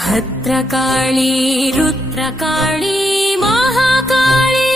భద్రకాళీ రుద్రకాళీ మహాకాళీ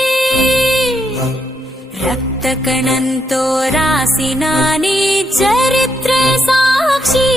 రక్తకణంతో రాసిన నీ చరిత్రే సాక్షి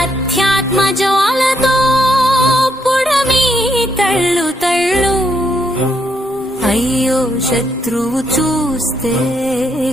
అధ్యాత్మ జ్వాలతో పుడమి తళ్ళు తళ్ళు అయ్యో శత్రువు చూస్తే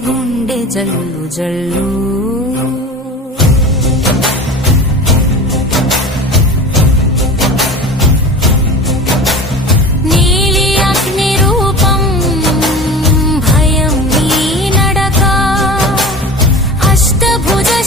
గుండె జల్లు జల్లు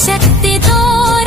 శక్తితో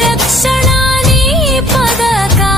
రక్షణాని పదకా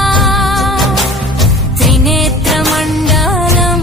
త్రినేత్ర మండలం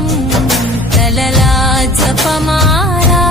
తలలా జపమాలా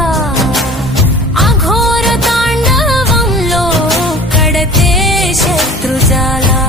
అఘోర తాండవంలో కడతే శత్రుజాలా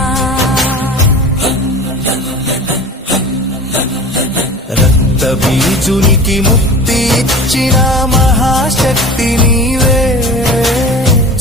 రక్త బీజునికి ముక్తి ఇచ్చిన మహాశక్తి నీవే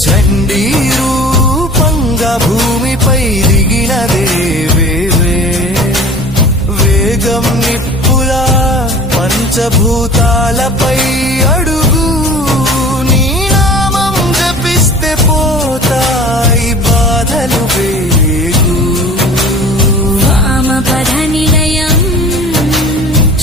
చండీ రూపంగా భూమిపై దిగిన దేవేవే వేగం నిప్పులా పంచభూతాలపై అడుగు నీ నామం జపిస్తే పోతాయి బాధలు వేగు వామపద నిలయం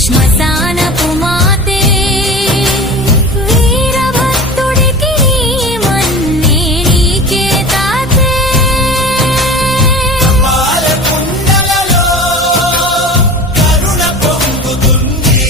శ్మశానపు మాతే వీరభక్తుడికి మన్నే నీకే తాతే పాలకుండలలో కరుణ పొంగుతుంది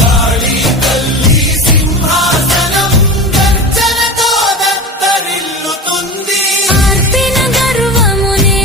కాళీ తల్లి సింహాసనం గర్జనతో దత్తరిల్లుతుంది ఆర్పిన గర్వమునే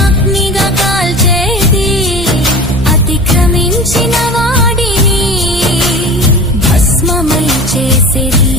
అగ్నిగా కాల్చేది అతిక్రమించిన వాడిని భస్మమై చేసేది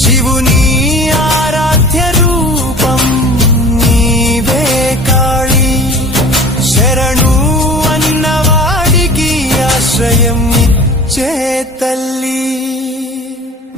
శివుని ఆరాధ్య రూపం నీవే కాళీ శరణు అన్నవాడికి ఆశ్రయం ఇచ్చే తల్లి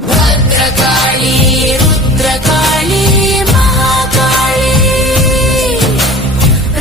భద్రకాళీ రుద్రకాళీ మహాకాళీ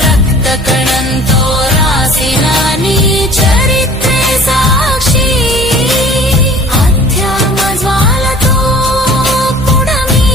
రక్తకణంతో రాసిన నీ చరిత్రే సాక్షి అధ్యాత్మ జ్వాలతో పుడమి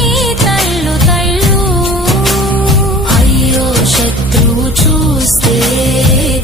తళ్ళు తళ్ళు అయ్యో శత్రువు చూస్తే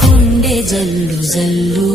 గుండె జల్లు జల్లు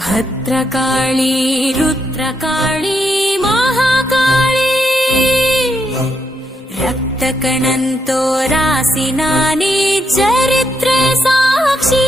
భద్రకాళీ రుద్రకాళీ మహాకాళీ రక్తకణంతో రాసిన నీ చరిత్రే సాక్షి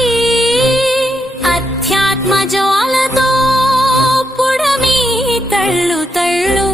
అధ్యాత్మ జ్వాలతో పుడమి తళ్ళు తళ్ళు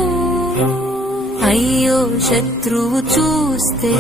అయ్యో శత్రువు చూస్తే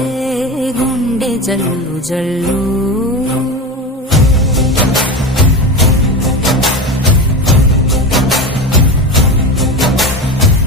గుండె జల్లు జల్లు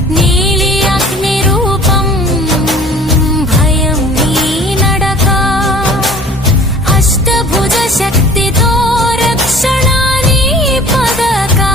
నీలి అగ్ని రూపం భయం నీ నడక అష్టభుజ శక్తితో రక్షణాని పదకా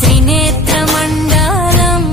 త్రినేత్ర మండలం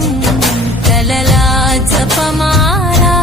తలలా జపమాలా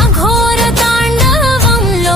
అఘోర తాండవంలో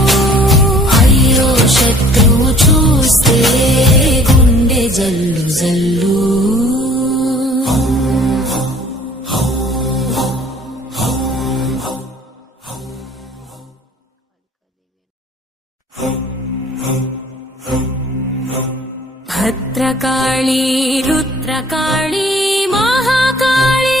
భద్రకాళీ రుద్రకాళీ మహాకాళీ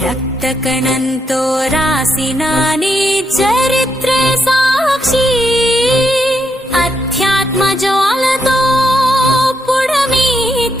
రక్తకణంతో రాసిన నీ చరిత్రే సాక్షి అధ్యాత్మ జ్వాలతో పుడమి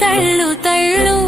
తళ్ళు తళ్ళు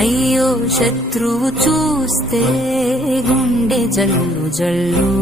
అయ్యో శత్రువు చూస్తే గుండె జల్లు జల్లు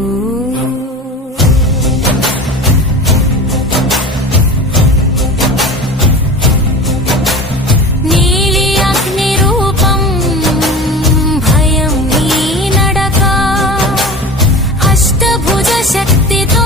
శక్తితో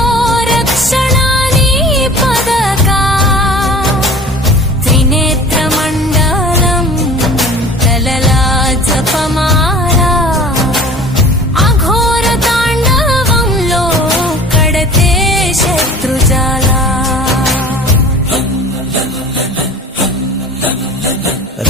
రక్షణాని పదకా త్రినేత్ర మండలం తలలా జపమాలా అఘోర తాండవంలో కడతే శత్రుజాలా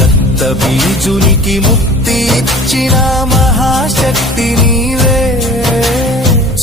రక్త బీజునికి ముక్తి ఇచ్చిన మహాశక్తి నీవే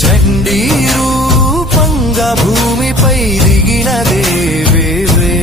చండీ రూపంగా భూమిపై దిగిన దేవేవే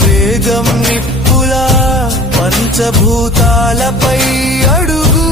వేగం నిప్పులా పంచభూతాలపై అడుగు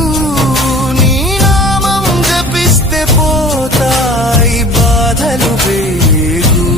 నీ నామం జపిస్తే పోతాయి బాధలు వేగు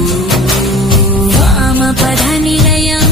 వామపద నిలయం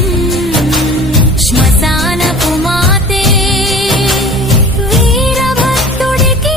శ్మశానపు మాతే వీరభక్తుడికి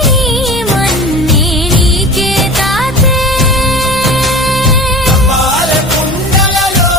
మన్నే నీకే తాతే పాలకుండలలో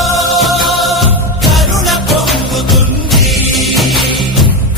కరుణ పొంగుతుంది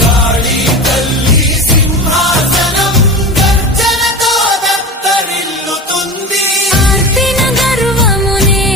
కాళీ తల్లి సింహాసనం గర్జనతో దత్తరిల్లుతుంది ఆర్పిన గర్వమునే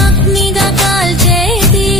అగ్నిగా కాల్చేది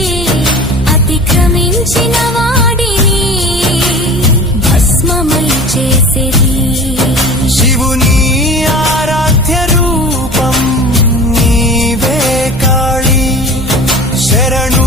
అతిక్రమించిన వాడిని భస్మమై చేసేది శివుని ఆరాధ్య రూపం నీవే కాళీ శరణు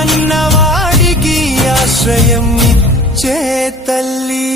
అన్నవాడికి ఆశ్రయం ఇచ్చే తల్లి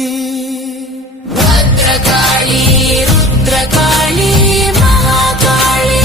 భద్రకాళీ రుద్రకాళీ మహాకాళీ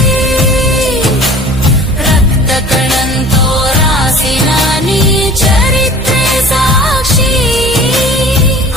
రక్తకణంతో రాసిన నీ చరిత్రే సాక్షి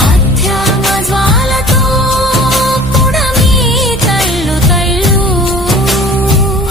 అధ్యాత్మ జ్వాలతో పుడమి తళ్ళు తళ్ళు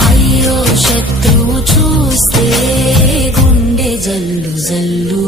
అయ్యో శత్రువు చూస్తే గుండె జల్లు జల్లు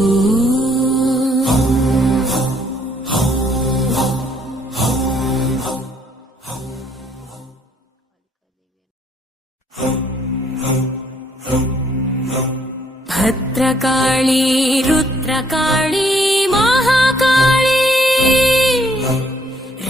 భద్రకాళీ రుద్రకాళీ మహాకాళీ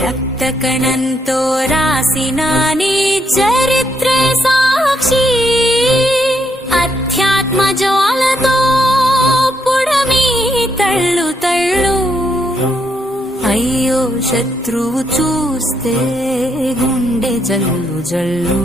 రక్తకణంతో రాసిన నీ చరిత్రే సాక్షి అధ్యాత్మ జ్వాలతో పుడమి తళ్ళు తళ్ళు అయ్యో శత్రువు చూస్తే గుండె జల్లు జల్లు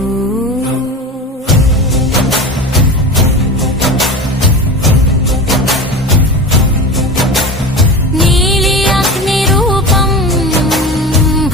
నీలి అగ్ని రూపం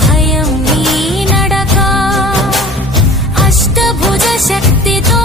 భయం నీ నడక అష్టభుజ శక్తితో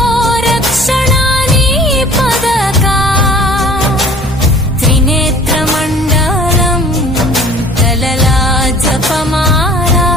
రక్షణాని పదకా త్రినేత్ర మండలం తలలా జపమాలా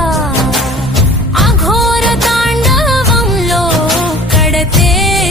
అఘోర తాండవంలో కడతే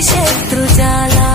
శత్రుజాలా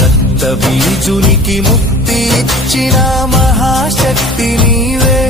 రక్త బీజునికి ముక్తి ఇచ్చిన మహాశక్తి నీవే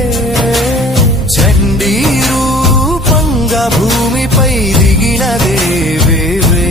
చండీ రూపంగా భూమిపై దిగిన దేవేవే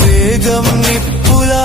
వేగం నిప్పులా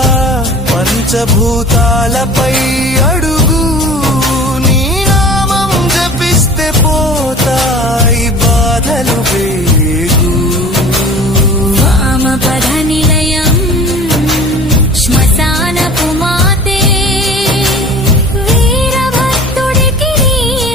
పంచభూతాలపై అడుగు నీ నామం జపిస్తే పోతాయి బాధలు వేగు వామపద నిలయం శ్మశానపు మాతే వీరభక్తుడికి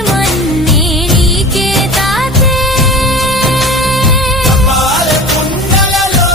మన్నే నీకే తాతే పాలకుండలలో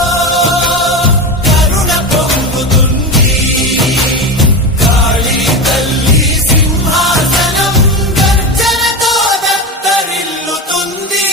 కరుణ పొంగుతుంది కాళీ తల్లి సింహాసనం గర్జనతో దత్తరిల్లుతుంది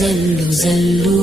జల్లు జల్లు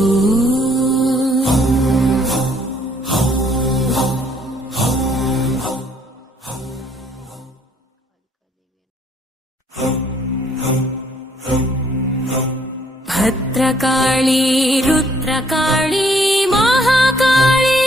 భద్రకాళీ రుద్రకాళీ మహాకాళీ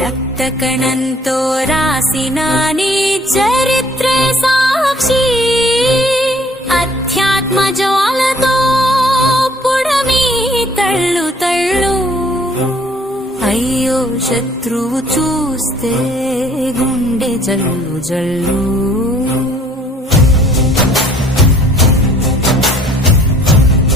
రక్తకణంతో రాసిన నీ చరిత్రే సాక్షి అధ్యాత్మ జ్వాలతో పుడమి తళ్ళు తళ్ళు అయ్యో శత్రువు చూస్తే గుండె జల్లు జల్లు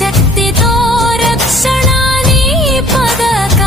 శక్తితో రక్షణాని పదక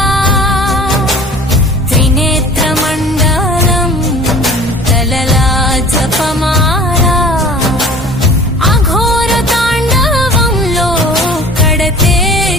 త్రినేత్ర మండలం తలలా జపమాలా అఘోర తాండవంలో కడతే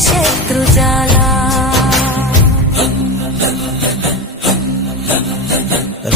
శత్రుజాల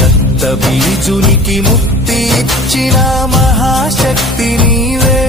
రక్త బీజునికి ముక్తి ఇచ్చిన మహాశక్తి నీవే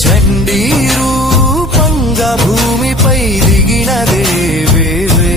చండీ రూపంగా భూమిపై దిగిన దేవేవే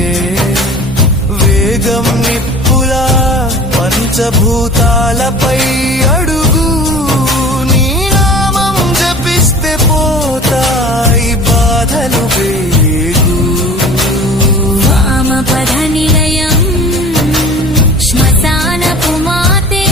వేగం నిప్పులా పంచభూతాలపై అడుగు నీ నామం జపిస్తే పోతాయి బాధలు వేగు వామపద నిలయం శ్మశానపు మాతే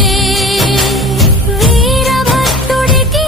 వీరభక్తుడికి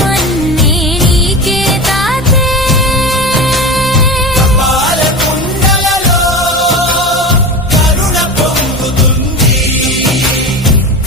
మన్నే నీకే తాతే కపాల కుండలలో కరుణ పొంగుతుంది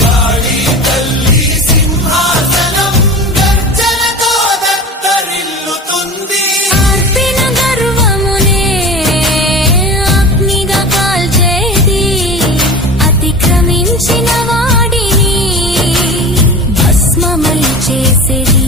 కాళీ తల్లి సింహాసనం గర్జనతో దత్తరిల్లుతుంది ఆర్పిన గర్వమునే అగ్నిగా కాల్చేది అతిక్రమించిన వాడిని భస్మమై చేసేది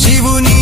శివుని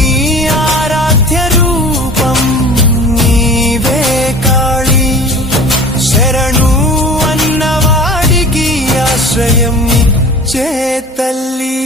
ఆరాధ్య రూపం నీవే కాళీ శరణు అన్నవాడికి ఆశ్రయం ఇచ్చే తల్లి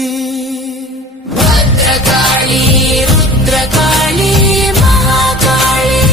భద్రకాళీ రుద్రకాళీ మహాకాళీ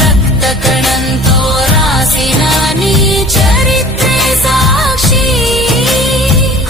రక్తకణంతో రాసిన నీ చరిత్రే సాక్షి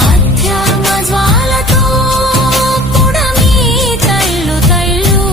అధ్యాత్మ జ్వాలతో పుడమి తళ్ళు తళ్ళు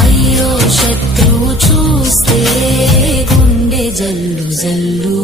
అయ్యో శత్రువు చూస్తే గుండె జల్లు జల్లు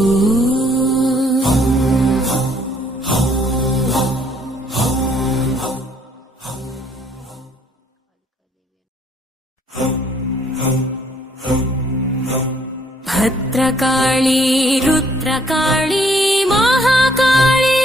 భద్రకాళీ రుద్రకాళీ మహాకాళీ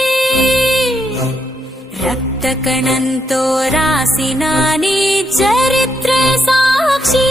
రక్తకణంతో రాసిన నీ చరిత్రే సాక్షి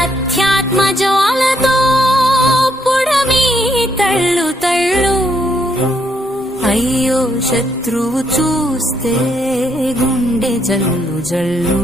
అధ్యాత్మ జ్వాలతో పుడమి తళ్ళు తళ్ళు అయ్యో శత్రువు చూస్తే గుండె జల్లు జల్లు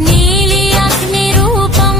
నీలి అగ్ని రూపం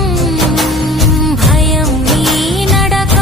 భయం నీ నడక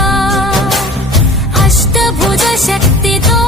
అష్టభుజ శక్తితో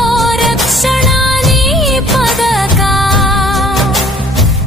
రక్షణాని పదక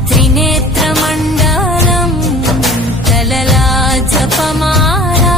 త్రినేత్ర మండలం తలలా జపమాలా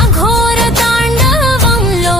అఘోర తాండవంలో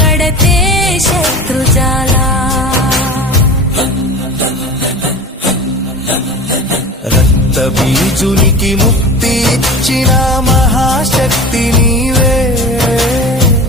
కడతే శత్రుజాల రక్త బీజునికి ముక్తి ఇచ్చిన మహాశక్తి నీవే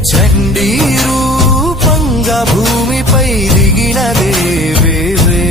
చండీ రూపంగా భూమిపై దిగిన దేవేవే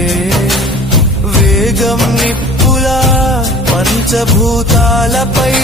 వేగం నిప్పులా పంచభూతాలపై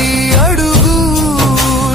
అడుగు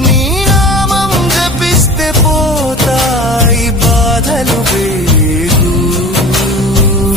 నీ నామం జపిస్తే పోతాయి బాధలు వేగు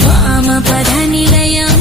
వామపద నిలయం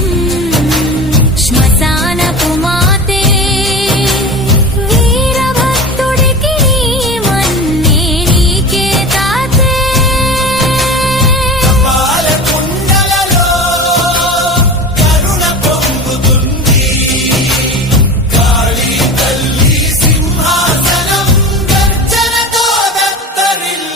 శ్మశానపు మాతే వీరభక్తుడికి మన్నే నీకే తాతే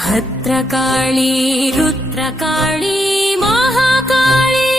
భద్రకాళీ రుద్రకాళీ మహాకాళీ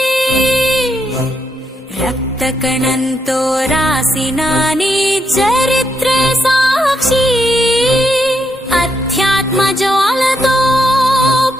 రక్తకణంతో రాసిన నీ చరిత్రే సాక్షి అధ్యాత్మ జ్వాలతో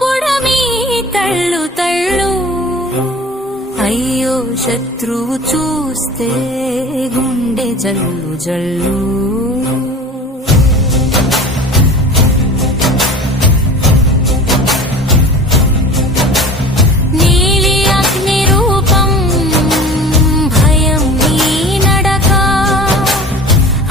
పుడమి తళ్ళు తళ్ళు అయ్యో శత్రువు చూస్తే గుండె జల్లు జల్లు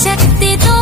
శక్తితో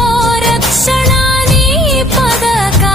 రక్షణాని పదకా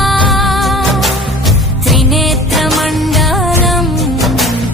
త్రినేత్ర మండలం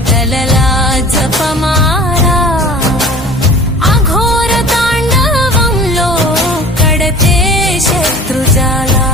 తలలా జపమాలా అఘోర తాండవంలో కడతే శత్రుజాలా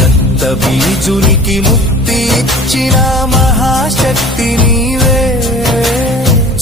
రక్త బీజునికి ముక్తి ఇచ్చిన మహాశక్తి నీవే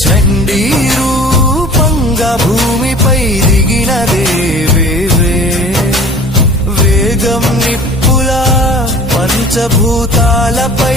చండీ రూపంగా భూమిపై దిగిన దేవేవే వేగం నిప్పులా పంచభూతాలపై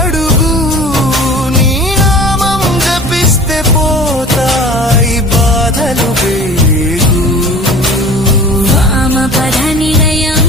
అడుగు నీ నామం జపిస్తే పోతాయి బాధలు వేగు వామపద నిలయం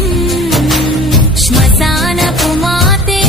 శ్మశానపు మాతే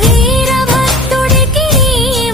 వీరభక్తుడికి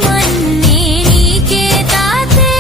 మన్నే నీకే తాతే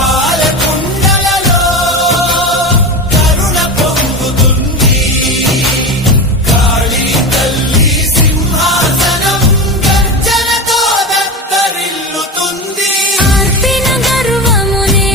పాలకుండలలో కరుణ పొంగుతుంది కాళీ తల్లి సింహాసనం గర్జనతో దత్తరిల్లుతుంది ఆర్పిన గర్వమునే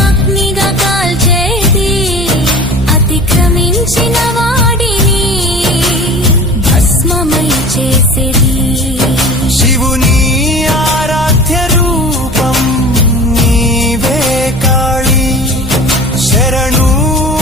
అగ్నిగా కాల్చేది అతిక్రమించిన వాడిని భస్మమై చేసేది శివుని ఆరాధ్య రూపం నీవే కాళీ శరణు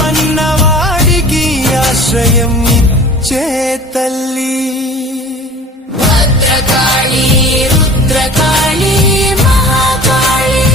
అన్నవాడికి ఆశ్రయం ఇచ్చే తల్లి భద్రకాళీ రుద్రకాళీ మహాకాళీ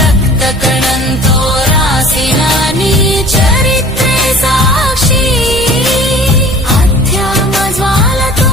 రక్తకణంతో రాసిన నీ చరిత్రే సాక్షి అధ్యాత్మ జ్వాలతో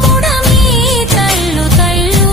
పుడమి తళ్ళు తళ్ళు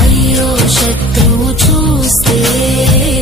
అయ్యో శత్రువు చూస్తే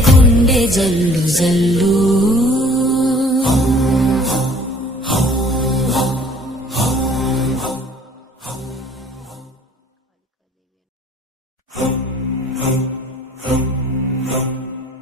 గుండె జల్లు జల్లు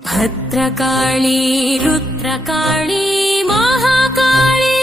భద్రకాళీ రుద్రకాళీ మహాకాళీ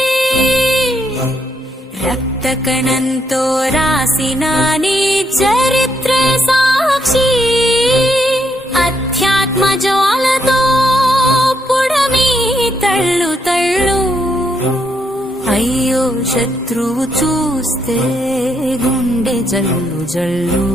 రక్తకణంతో రాసిన నీ చరిత్రే సాక్షి అధ్యాత్మ జ్వాలతో పుడమి తళ్ళు తళ్ళు అయ్యో శత్రువు చూస్తే గుండె జల్లు జల్లు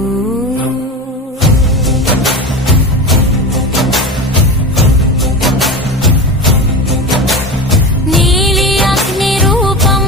నీలి అగ్ని రూపం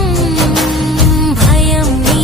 భయం నీ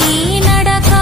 నడక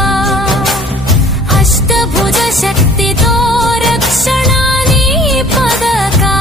అష్టభుజ శక్తితో రక్షణాని పదకా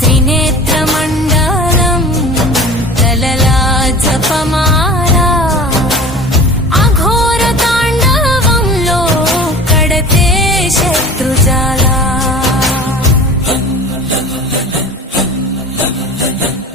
త్రినేత్ర మండలం తలలా జపమాలా అఘోర తాండవంలో కడతే శత్రుజాలా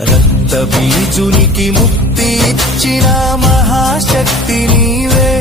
రక్త బీజునికి ముక్తి ఇచ్చిన మహాశక్తి నీవే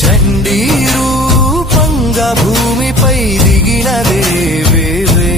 చండీ రూపంగా భూమిపై దిగిన దేవేవే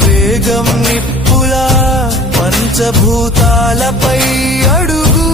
వేగం నిప్పులా పంచభూతాలపై అడుగు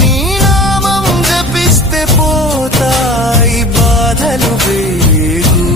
నీ నామం జపిస్తే పోతాయి బాధలు వేగు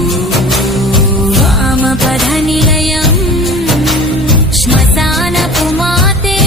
వామపద నిలయం శ్మశానపు మాతే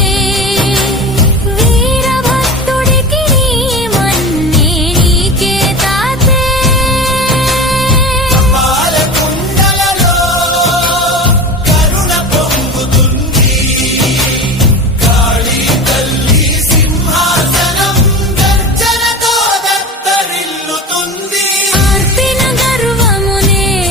వీరభక్తుడికి మన్నే నీకే తాతే పాలకుండలలో కరుణ పొంగుతుంది కాళీ తల్లి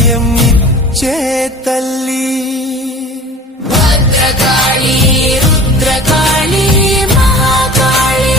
ఆశ్రయం ఇచ్చే తల్లి. భద్రకాళి రుద్రకాళి మహాకాళి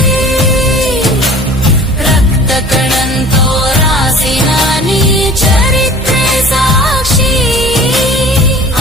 రక్త కణంతో రాసిన నీ చరిత్రే సాక్షి.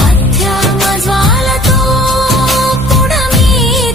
అధ్యాత్మ జ్వాలతో పుడమి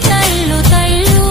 తల్లు తల్లు.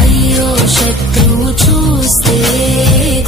అయ్యో శత్రువు చూస్తే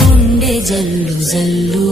గుండె జల్లు జల్లు.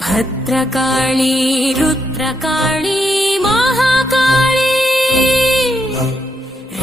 భద్రకాళి రుద్రకాళి మహాకాళి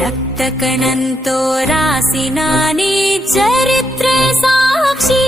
రక్త కణంతో రాసిన నీ చరిత్రే సాక్షి.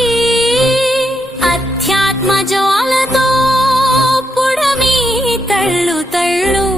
అధ్యాత్మ జ్వాలతో పుడమి తల్లు తల్లు.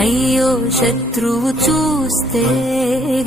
అయ్యో శత్రువు చూస్తే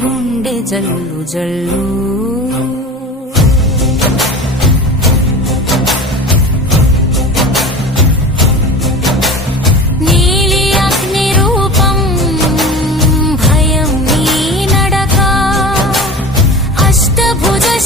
గుండె జల్లు జల్లు.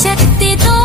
శక్తితో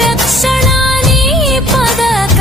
రక్షణాని పదక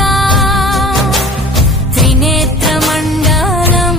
త్రినేత్ర మండలం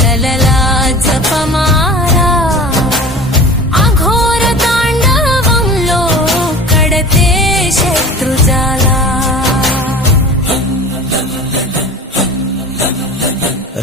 తలలా జపమారా. అఘోర తాండవంలో కడతే శత్రుజాల.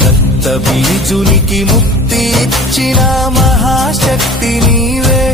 రక్త బీజునికి ముక్తి ఇచ్చిన మహాశక్తి నీవే.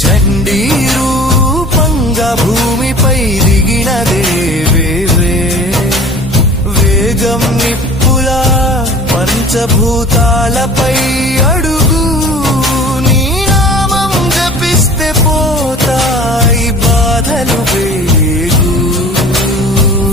చండీ రూపంగా భూమిపై దిగిన దేవేవే. వేగం నిప్పులా పంచభూతాలపై అడుగు. నీ నామం జపిస్తే పోతాయి బాధలు వేగు.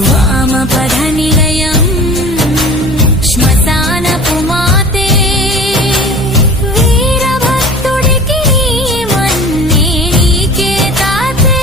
వామ పద నిలయం శ్మశానపు మాతే. వీరభక్తుడికి మన్నే నీకే తాతే.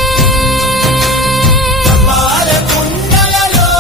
కుండలలో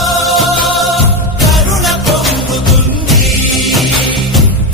కరుణ పొంగుతుంది.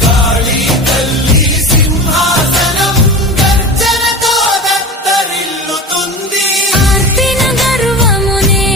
కాళీ తల్లి సింహాసనం గర్జనతో దత్తరిల్లుతుంది. ఆర్పిన గర్వమునే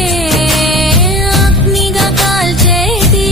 అగ్నిగా కాల్చేది.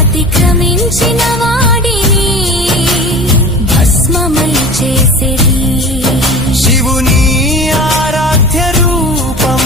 అతిక్రమించిన వాడిని భస్మమై చేసేది. శివుని ఆరాధ్య రూపం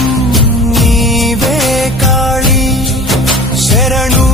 నీవే కాళీ. శరణు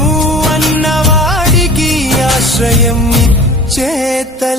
అన్నవాడికి ఆశ్రయం ఇచ్చే తల్లి.